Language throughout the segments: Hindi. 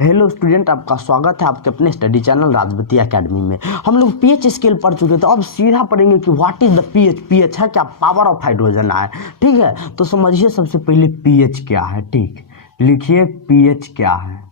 हेलो स्टूडेंट, आपका स्वागत है आपके अपने स्टडी चैनल राजवती एकेडमी में। हम लोग पीएच स्केल पढ़ चुके थे, अब सीधा पढ़ेंगे कि what is the pH. PH है क्या? पावर ऑफ हाइड्रोजन है। ठीक है, तो समझिए सबसे पहले पीएच क्या है। ठीक, लिखिए पीएच क्या है।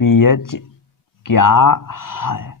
पीएच क्या है,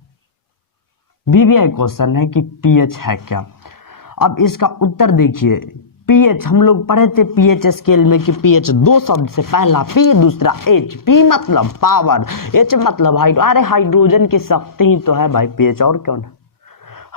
बीबीआई क्वेश्चन है कि पीएच है क्या। अब इसका उत्तर देखिए। पीएच हम लोग पढ़े थे पीएच स्केल में कि पीएच दो शब्द से, पहला पी दूसरा एच। पी मतलब पावर, एच मतलब हाइड्रोजन की शक्ति ही तो है भाई पीएच, और कौन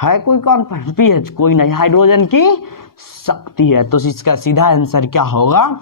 है कोई कौन पीएच? कोई नहीं, हाइड्रोजन की शक्ति है। तो इसका सीधा आंसर क्या होगा?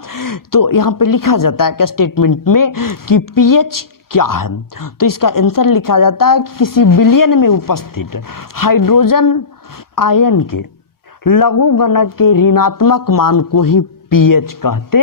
तो यहाँ पे लिखा जाता है स्टेटमेंट में कि पीएच क्या है, तो इसका आंसर लिखा जाता है कि किसी विलयन में उपस्थित हाइड्रोजन आयन के लघु गणक के ऋणात्मक मान को ही पीएच कहते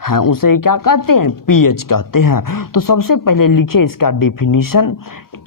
हैं। उसे क्या कहते हैं? पीएच कहते हैं। तो सबसे पहले लिखिए इसका डिफिनीशन।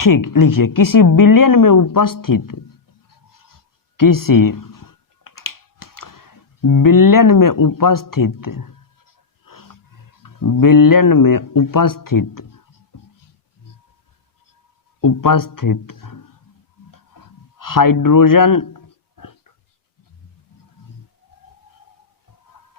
ठीक, लिखिए किसी विलयन में उपस्थित, किसी विलयन में उपस्थित, विलयन में उपस्थित हाइड्रोजन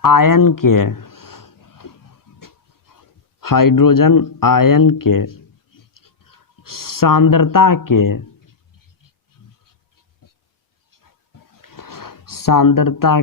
आयन के सांद्रता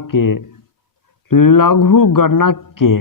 के लघु गणक के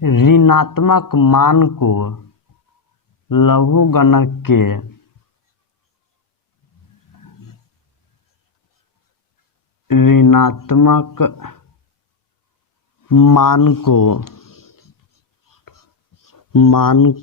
ऋणात्मक मान को, लघु गणक के ऋणात्मक मान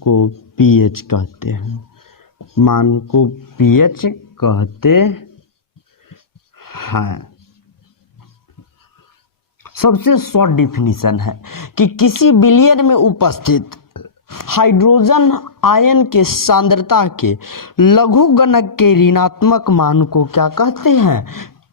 को पीएच कहते हैं। मान को पीएच कहते हैं। सबसे शॉर्ट डिफिनीशन है कि किसी विलयन में उपस्थित हाइड्रोजन आयन के सांद्रता के लघु गणक के ऋणात्मक मान को क्या कहते हैं?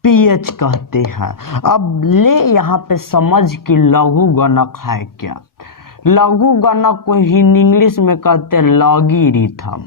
पीएच कहते हैं। अब ले यहाँ पे समझ कि लघु गणक है क्या। लघु गणक को हिंदी इंग्लिश में कहते हैं लॉगरिथम,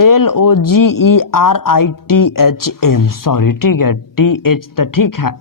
LOGERITHM, सॉरी, ठीक है, TH तो ठीक है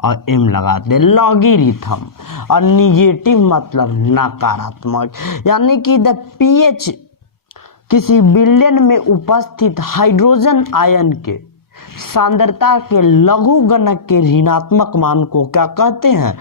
और M लगा दे, लॉगरिथम। और निगेटिव मतलब नकारात्मक, यानी कि द पीएच किसी विलयन में उपस्थित हाइड्रोजन आयन के सांद्रता के लघु गणक के ऋणात्मक मान को क्या कहते हैं?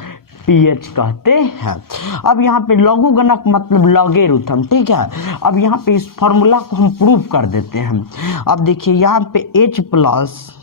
पीएच कहते हैं। अब यहाँ पे लघु गणक मतलब लॉगरिथम, ठीक है। अब यहाँ पे इस फॉर्मूला को हम प्रूव कर देते हैं। अब देखिए यहाँ पे H प्लस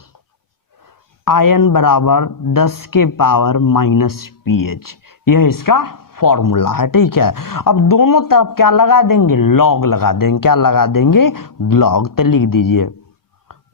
आयन बराबर 10 के पावर माइनस पीएच, यह इसका फॉर्मूला है, ठीक है। अब दोनों तरफ क्या लगा देंगे? लॉग लगा देंगे। क्या लगा देंगे? लॉग। तो लिख दीजिए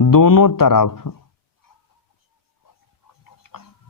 दोनों तरफ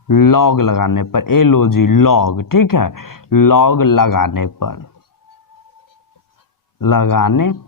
लॉग लगाने पर, LOG लॉग, ठीक है, लॉग लगाने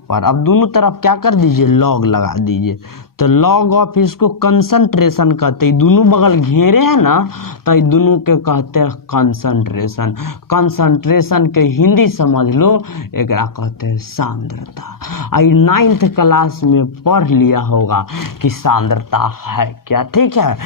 पर अब दोनों तरफ क्या कर दीजिए? लॉग लगा दीजिए। तो लॉग ऑफ, इसको कंसंट्रेशन कहते हैं। दोनों बगल घेरे हैं ना, तो ये दोनों के कहते हैं कंसंट्रेशन। कंसंट्रेशन के हिंदी समझ लो, एक कहते हैं सांद्रता। आई 9th क्लास में पढ़ लिया होगा कि सांद्रता है क्या, ठीक है।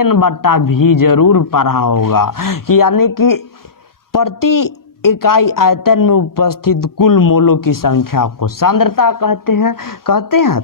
N/V जरूर पढ़ा होगा कि यानी कि प्रति इकाई आयतन में उपस्थित कुल मोलों की संख्या को सांद्रता कहते हैं।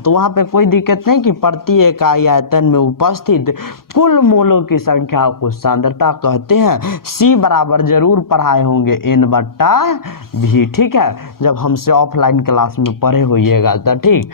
तो वहां पे कोई दिक्कत नहीं कि प्रति इकाई आयतन में उपस्थित कुल मोलों की संख्या को सांद्रता कहते हैं। C बराबर जरूर पढ़ाए होंगे N/V, ठीक है, जब हमसे ऑफलाइन क्लास में पढ़े होइएगा तो, ठीक।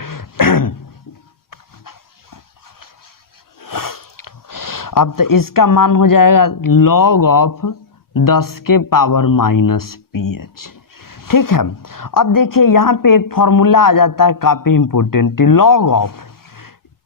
अब तो इसका मान हो जाएगा log ऑफ 10 के पावर माइनस पीएच, ठीक है। अब देखिए यहाँ पे एक फॉर्मूला आ जाता है काफी इंपोर्टेंट, log ऑफ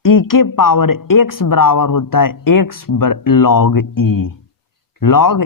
e के पावर x बराबर होता है x log e।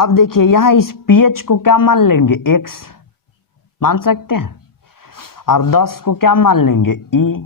अब देखिए यहाँ इस pH को क्या मान लेंगे? x मान सकते हैं, और 10 को क्या मान लेंगे? e।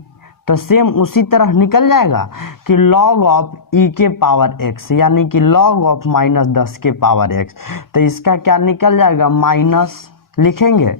तो सेम उसी तरह निकल जाएगा कि log ऑफ e के पावर x, यानी कि log ऑफ -10 के पावर x, तो इसका क्या निकल जाएगा, माइनस लिखेंगे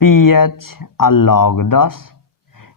ph log 10।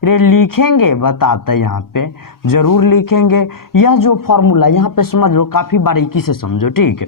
ये लिखेंगे बताते यहाँ पे जरूर लिखेंगे। यह जो फॉर्मूला यहाँ पे समझ लो, काफ़ी बारीकी से समझो, ठीक है।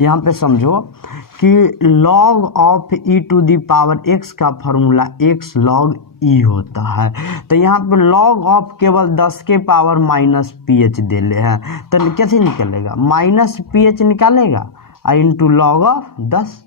यहाँ पे समझो कि log of e to the power x का फॉर्मूला x log e होता है। तो यहाँ पे log ऑफ केवल 10 के पावर माइनस ph दे ले है, तो कैसे निकलेगा, माइनस ph निकालेगा इंटू log ऑफ 10,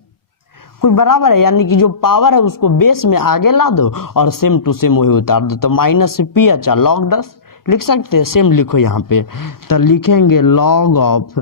कोई बराबर है, यानी कि जो पावर है उसको बेस में आगे ला दो और सेम टू सेम वही उतार दो, तो माइनस ph log 10 लिख सकते हैं। सेम लिखो यहाँ पे, तो लिखेंगे log of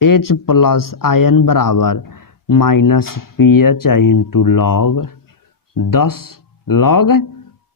h plus in बराबर माइनस ph इंटू log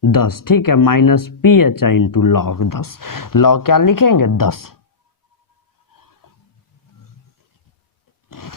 10, ठीक है, minus ph into log 10, log क्या लिखेंगे 10,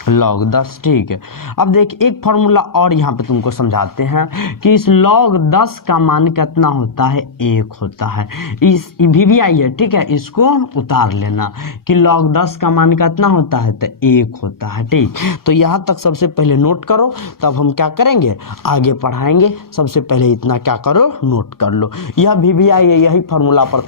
log 10, ठीक है। अब देखिए एक फॉर्मूला और यहाँ पे तुमको समझाते हैं कि इस log 10 का मान कितना होता है, 1 होता है। इस भी आई है, ठीक है, इसको उतार लेना कि log 10 का मान कितना होता है, तो 1 होता है, ठीक। तो यहाँ तक सबसे पहले नोट करो, तब हम क्या करेंगे आगे पढ़ाएंगे। सबसे पहले इतना क्या करो, नोट कर लो। यह भी आई है, यही फॉर्मूला पर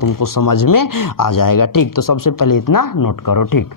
तुमको समझ में आ जाएगा, ठीक। तो सबसे पहले इतना नोट करो, ठीक।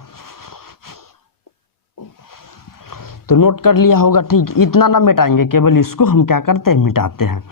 तो नोट कर लिया होगा, ठीक। इतना ना मिटाएंगे, केवल इसको हम क्या करते हैं, मिटाते हैं,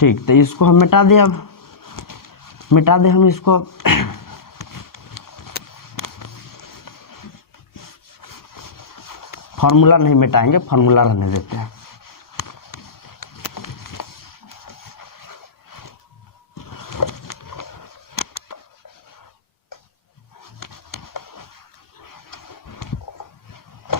ठीक। तो इसको हम मिटा दें, अब मिटा दें हम इसको। फॉर्मूला नहीं मिटाएंगे, फॉर्मूला रहने देते हैं।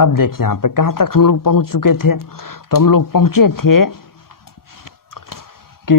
अब देखिए यहाँ पे कहाँ तक हम लोग पहुँच चुके थे। तो हम लोग पहुँचे थे कि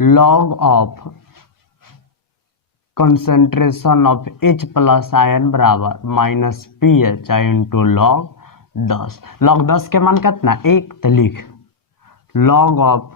log of concentration of H plus आयन बराबर minus pH into log 10। log 10 के मान कितना, 1, तो लिख log ऑफ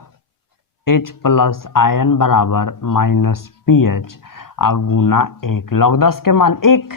H प्लस आयन बराबर माइनस pH गुना 1। log 10 के मान 1,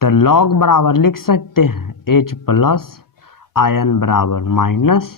तो log बराबर लिख सकते हैं H प्लस आयन बराबर माइनस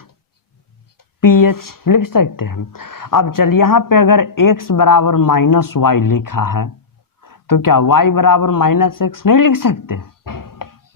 pH लिख सकते हैं। अब चल यहाँ पे अगर x बराबर माइनस वाई लिखा है तो क्या y बराबर माइनस एक्स नहीं लिख सकते,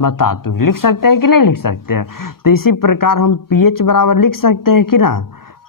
बता तू, लिख सकते हैं कि नहीं लिख सकते हैं। तो इसी प्रकार हम pH बराबर लिख सकते हैं कि ना,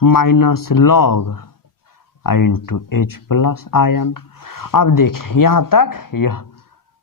minus log into H plus ion. अब देखिए यहाँ तक यह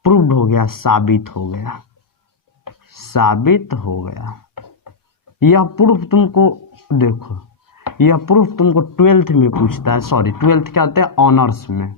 प्रूव्ड हो गया, साबित हो गया, साबित हो गया। यह प्रूफ तुमको देखो, यह प्रूफ तुमको 12th में पूछता है, सॉरी 12th क्या होता है, ऑनर्स में,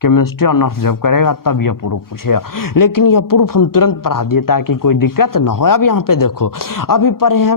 केमिस्ट्री ऑनर्स जब करेगा तब यह प्रूफ पूछेगा। लेकिन यह प्रूफ हम तुरंत पढ़ा दिए ताकि कोई दिक्कत ना हो। अब यहाँ पे देखो, अभी पढ़े हैं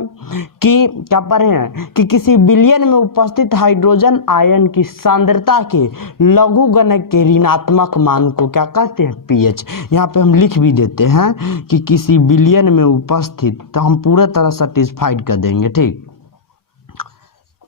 कि क्या पढ़े हैं कि किसी बिलियन में उपस्थित हाइड्रोजन आयन की सांद्रता के लघु गणक के ऋणात्मक मान को क्या कहते हैं, pH। यहाँ पे हम लिख भी देते हैं कि किसी बिलियन में उपस्थित, तो हम पूरे तरह सेटिस्फाइड कर देंगे, ठीक।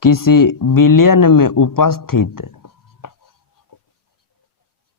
किसी बिलियन में उपस्थित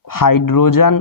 हाइड्रोजन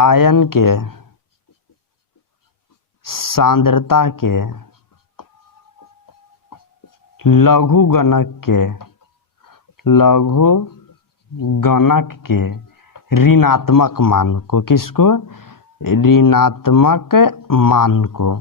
आयन के सांद्रता के लघु गणक के ऋणात्मक मान को, किसको, ऋणात्मक मान को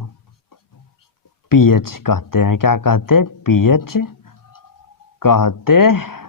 pH कहते हैं। क्या कहते हैं, pH कहते हैं।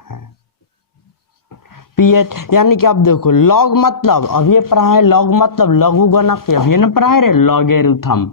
pH यानी कि अब देखो log मतलब अभी पढ़ा है, log मतलब लघु गणक, अभी न पढ़ा है लॉगरिथम,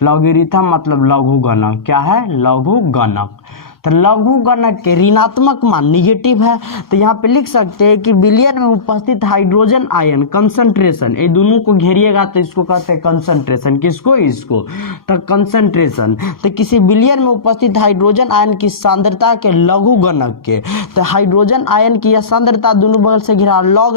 लॉगरिथम मतलब लघु गणक, क्या है, लघु गणक। तो लघु गणक के ऋणात्मक मान निगेटिव है, तो यहाँ पे लिख सकते हैं कि विलयन में उपस्थित हाइड्रोजन आयन कंसंट्रेशन, ये दोनों को घेरिएगा तो इसको कहते हैं कंसंट्रेशन, किसको, इसको, तो कंसंट्रेशन, तो किसी विलयन में उपस्थित हाइड्रोजन आयन की सांद्रता के लघु गणक के, तो हाइड्रोजन आयन की यह सांद्रता दोनों बगल से घिरा लॉग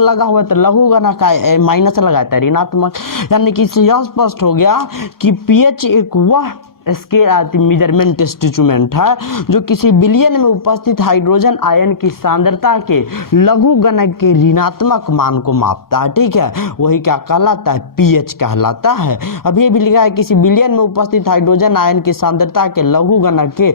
लगा हुआ है, तो लघु गणक माइनस लगाता है ऋणात्मक, यानी कि इससे यह स्पष्ट हो गया कि पीएच एक वह स्केल आती मेजरमेंट इंस्ट्रूमेंट है जो किसी विलयन में उपस्थित हाइड्रोजन आयन की सांद्रता के लघु गणक के ऋणात्मक मान को मापता है, ठीक है, वही क्या कहलाता है, पीएच कहलाता है। अब ये भी लिखा है किसी विलयन में उपस्थित हाइड्रोजन आयन की सांद्रता के लघु गणक के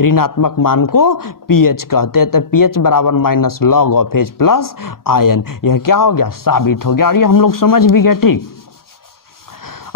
ऋणात्मक मान को पीएच कहते हैं, तो पीएच बराबर minus log of H plus ion, यह क्या हो गया, साबित हो गया, और ये हम लोग समझ भी गए, ठीक।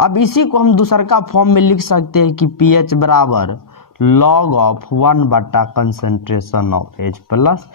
अब इसी को हम दूसर का फॉर्म में लिख सकते हैं कि पीएच बराबर log of 1 concentration of H plus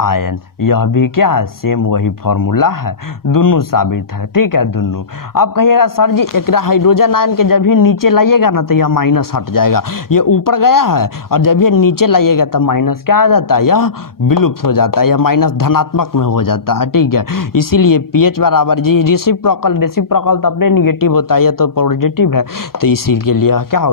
ion, यह भी क्या है, सेम वही फॉर्मूला है, दोनों साबित है, ठीक है, दोनों। अब कहिएगा सर जी एक हाइड्रोजन आयन के जब ही नीचे लाइएगा ना तो यह माइनस हट जाएगा, ये ऊपर गया है, और जब ये नीचे लाइएगा तो माइनस क्या आ जाता है, यह विलुप्त हो जाता है, यह माइनस धनात्मक में हो जाता है, ठीक है। इसीलिए पीएच बराबर जी रेसिप्रोकल तो अपने निगेटिव होता है, यह तो पॉजिटिव है, तो इसी के लिए क्या हो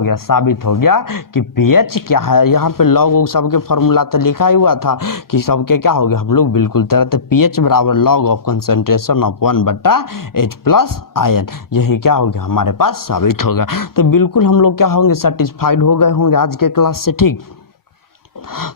गया, साबित हो गया कि पीएच क्या है। यहाँ पे लॉग सबके फॉर्मूला तो लिखा ही हुआ था कि सबके क्या हो गया, हम लोग बिल्कुल तरह, तो पीएच बराबर log of concentration of 1/H plus ion, यही क्या हो गया हमारे पास साबित होगा। तो बिल्कुल हम लोग क्या होंगे, सेटिस्फाइड हो गए होंगे आज के क्लास से, ठीक।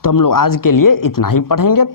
तो हम लोग आज के लिए इतना ही पढ़ेंगे,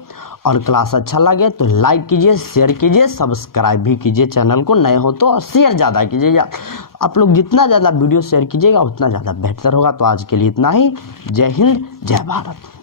और क्लास अच्छा लगे तो लाइक कीजिए, शेयर कीजिए, सब्सक्राइब भी कीजिए चैनल को, नए हो तो शेयर ज़्यादा कीजिए, आप लोग जितना ज़्यादा वीडियो शेयर कीजिएगा उतना ज़्यादा बेहतर होगा। तो आज के लिए इतना ही, जय हिंद जय भारत।